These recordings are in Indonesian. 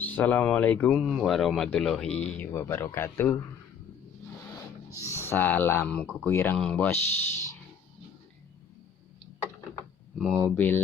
Assalamualaikum warahmatullahi wabarakatuh. Salam kuku ireng bos. Mobil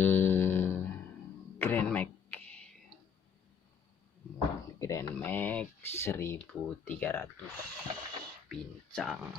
Grand Max 1300 pincang.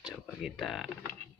Coba kita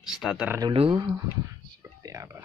starter dulu seperti apa.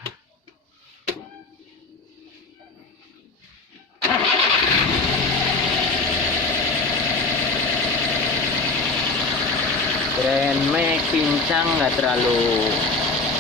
Grand Max pincang nggak terlalu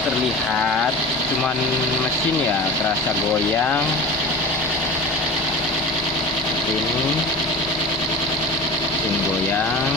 terlihat, cuman mesin ya terasa goyang. Ini mesin goyang,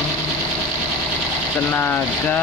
tenaga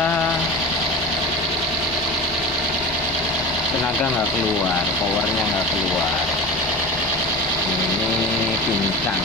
nggak keluar, powernya nggak keluar. Ini pincang.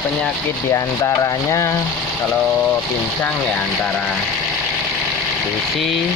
Penyakit diantaranya kalau pincang ya antara busi,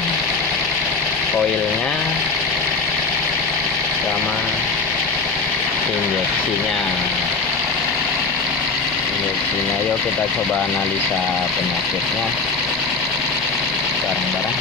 koilnya, sama injeksinya. Yuk kita coba analisa penyakitnya bareng-bareng.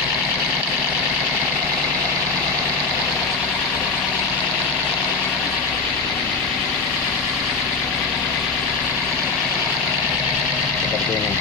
Seperti ini,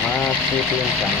masih pincang.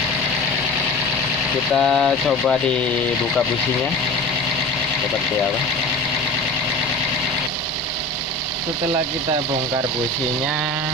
Kita coba dibuka businya seperti apa. Setelah kita bongkar businya,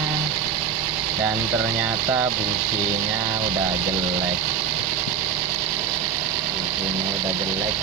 dan ternyata businya udah jelek.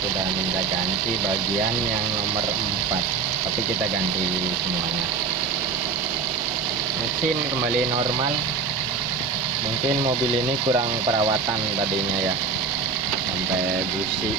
Sudah minta ganti bagian yang nomor 4, tapi kita ganti semuanya. Mesin kembali normal. Mungkin mobil ini kurang perawatan tadinya ya, sampai busi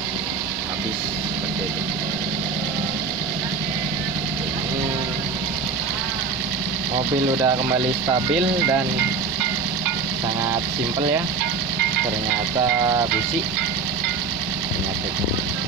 habis seperti itu. Mobil udah kembali stabil dan sangat simpel ya. Ternyata busi penyakitnya.